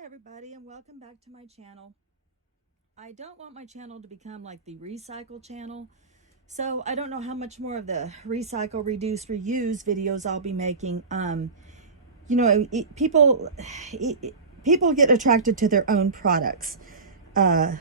Hi everybody and welcome back to my channel. I don't want my channel to become like the recycle channel, so I don't know how much more of the recycle, reduce, reuse videos I'll be making. People get attracted to their own products, and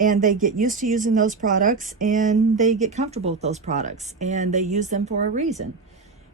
they get used to using those products, and they get comfortable with those products, and they use them for a reason.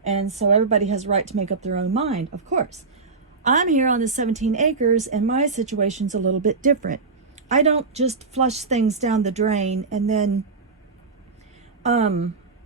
And so everybody has a right to make up their own mind, of course. I'm here on the 17 acres and my situation's a little bit different. I don't just flush things down the drain and then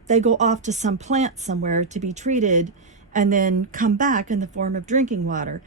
they go off to some plant somewhere to be treated and then come back in the form of drinking water.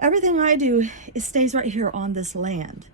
Everything I do, it stays right here on this land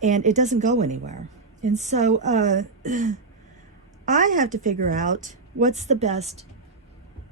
and it doesn't go anywhere. And so I have to figure out what's the best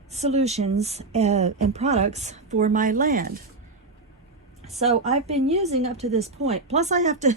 solutions and products for my land. So I've been using up to this point. Plus I have to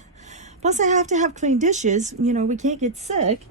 have clean dishes. You know, we can't get sick,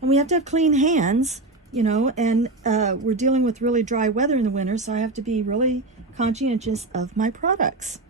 and we have to have clean hands. You know, and we're dealing with really dry weather in the winter, so I have to be really conscientious of my products.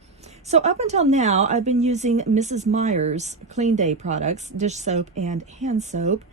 So up until now, I've been using Mrs. Meyer's Clean Day products, dish soap and hand soap.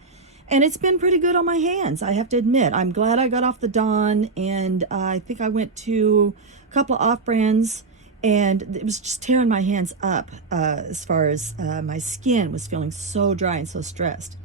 And it's been pretty good on my hands, I have to admit. I'm glad I got off the Dawn, and I think I went to a couple of off-brands, and it was just tearing my hands up as far as my skin was feeling so dry and so stressed.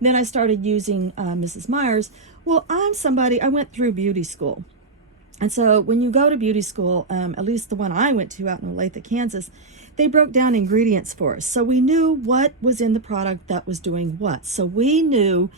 Then I started using Mrs. Meyer's. Well, I went through beauty school. And so when you go to beauty school, at least the one I went to out in Olathe, Kansas, they broke down ingredients for us. So we knew what was in the product that was doing what. So we knew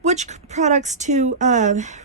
which products to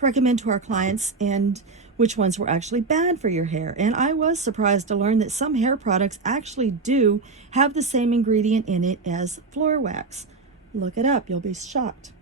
recommend to our clients and which ones were actually bad for your hair. And I was surprised to learn that some hair products actually do have the same ingredient in it as floor wax. Look it up, you'll be shocked.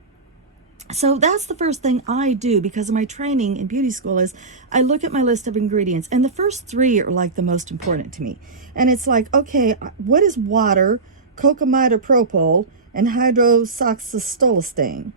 So that's the first thing I do because of my training in beauty school is I look at my list of ingredients, and the first three are like the most important to me. And it's like, okay, what is water, cocamidopropyl, and hydroxystolistane?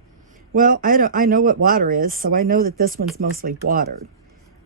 Well, I know what water is, so I know that this one's mostly water.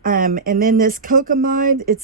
And then this cocamide, if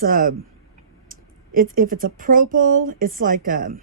it's a propyl, it's like a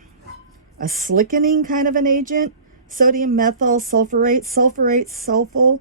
slickening kind of an agent. Sodium methyl sulfurate, sulful.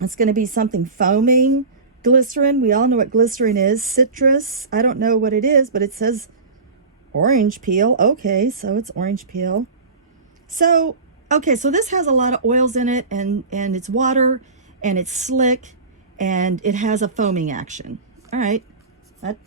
It's going to be something foaming. Glycerin, we all know what glycerin is. Citrus, I don't know what it is, but it says orange peel. Okay, so it's orange peel. So, okay, so this has a lot of oils in it, and it's water, and it's slick, and it has a foaming action. All right, that,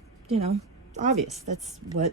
obvious. That's what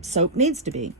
soap needs to be.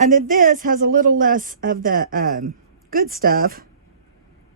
And then this has a little less of the good stuff,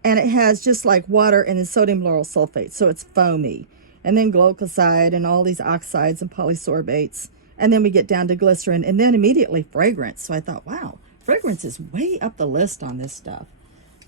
and it has just like water and then sodium lauryl sulfate, so it's foamy. And then glycoside and all these oxides and polysorbates. And then we get down to glycerin, and then immediately fragrance. So I thought, wow, fragrance is way up the list on this stuff.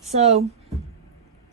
So,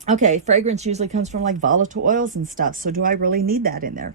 okay, fragrance usually comes from like volatile oils and stuff, so do I really need that in there?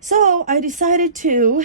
So I decided to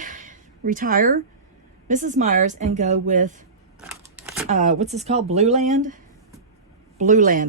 retire Mrs. Meyer's and go with, what's this called? Blueland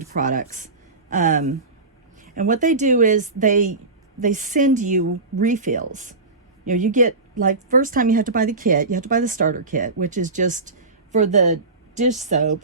products. And what they do is they send you refills. You know, you get, like, first time you have to buy the kit, you have to buy the starter kit, which is just, for the dish soap,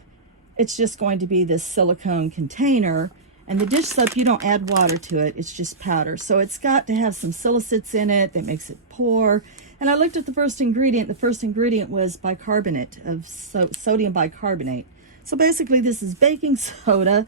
it's just going to be this silicone container. And the dish soap, you don't add water to it, it's just powder. So it's got to have some silicates in it that makes it pour. And I looked at the first ingredient. The first ingredient was bicarbonate of sodium bicarbonate. So basically this is baking soda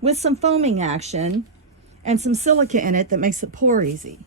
with some foaming action and some silica in it that makes it pour easy.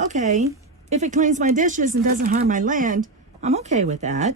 Okay, if it cleans my dishes and doesn't harm my land, I'm okay with that.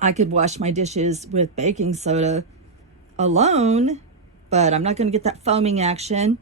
I could wash my dishes with baking soda alone, but I'm not going to get that foaming action.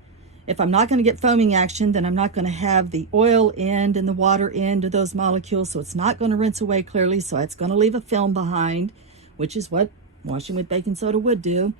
If I'm not going to get foaming action, then I'm not going to have the oil end and the water end of those molecules, so it's not going to rinse away clearly, so it's going to leave a film behind, which is what washing with baking soda would do.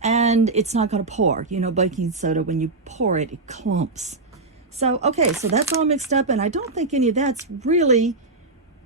And it's not going to pour. You know, baking soda, when you pour it, it clumps. So, okay, so that's all mixed up, and I don't think any of that's really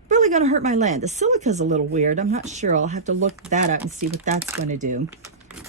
going to hurt my land. The silica's a little weird. I'm not sure. I'll have to look that up and see what that's going to do.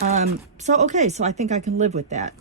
Okay, so I think I can live with that.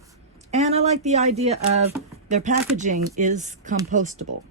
And I like the idea of their packaging is compostable.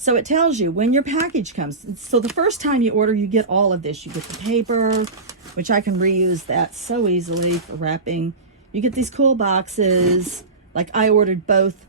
So it tells you when your package comes. So the first time you order, you get all of this. You get the paper, which I can reuse that so easily for wrapping. You get these cool boxes. Like I ordered both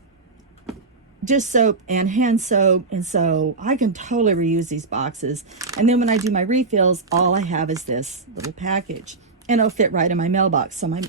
dish soap and hand soap, and so I can totally reuse these boxes. And then when I do my refills, all I have is this little package, and it'll fit right in my mailbox, so my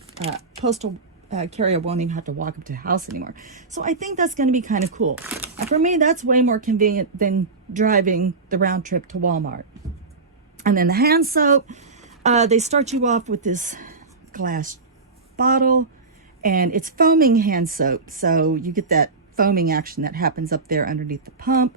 postal carrier won't even have to walk up to the house anymore. So I think that's going to be kind of cool. And for me, that's way more convenient than driving the round trip to Walmart. And then the hand soap, they start you off with this glass bottle, and it's foaming hand soap, so you get that foaming action that happens up there underneath the pump.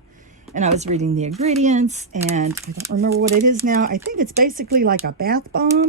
And I was reading the ingredients, and I don't remember what it is now. I think it's basically like a bath bomb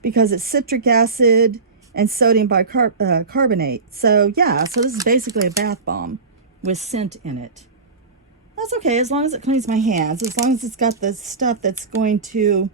because it's citric acid and sodium bicarbonate. So yeah, so this is basically a bath bomb with scent in it. That's okay, as long as it cleans my hands, as long as it's got the stuff that's going to,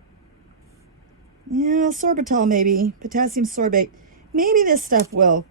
yeah, sorbitol maybe, potassium sorbate. Maybe this stuff will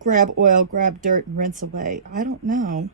grab oil, grab dirt, and rinse away. I don't know.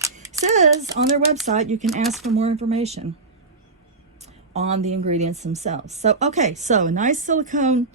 It says on their website you can ask for more information on the ingredients themselves. So, okay, so a nice silicone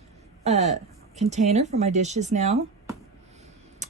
container for my dishes now,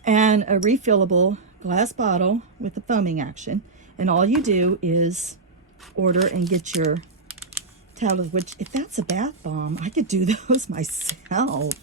and a refillable glass bottle with the foaming action. And all you do is order and get your tablet, which if that's a bath bomb, I could do those myself.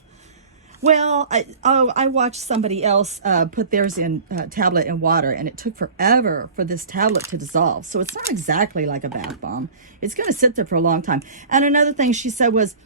Well, I watched somebody else put theirs in tablet in water, and it took forever for this tablet to dissolve. So it's not exactly like a bath bomb. It's going to sit there for a long time. And another thing she said was,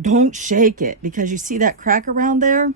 don't shake it, because you see that crack around there?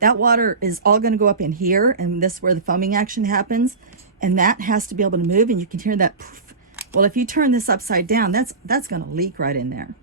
That water is all going to go up in here, and this is where the foaming action happens, and that has to be able to move, and you can hear that poof. Well, if you turn this upside down, that's going to leak right in there.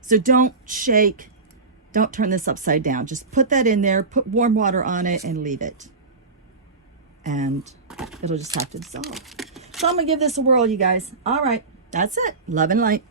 So don't shake. Don't turn this upside down. Just put that in there, put warm water on it, and leave it. And it'll just have to dissolve. So I'm going to give this a whirl, you guys. All right, that's it. Love and light.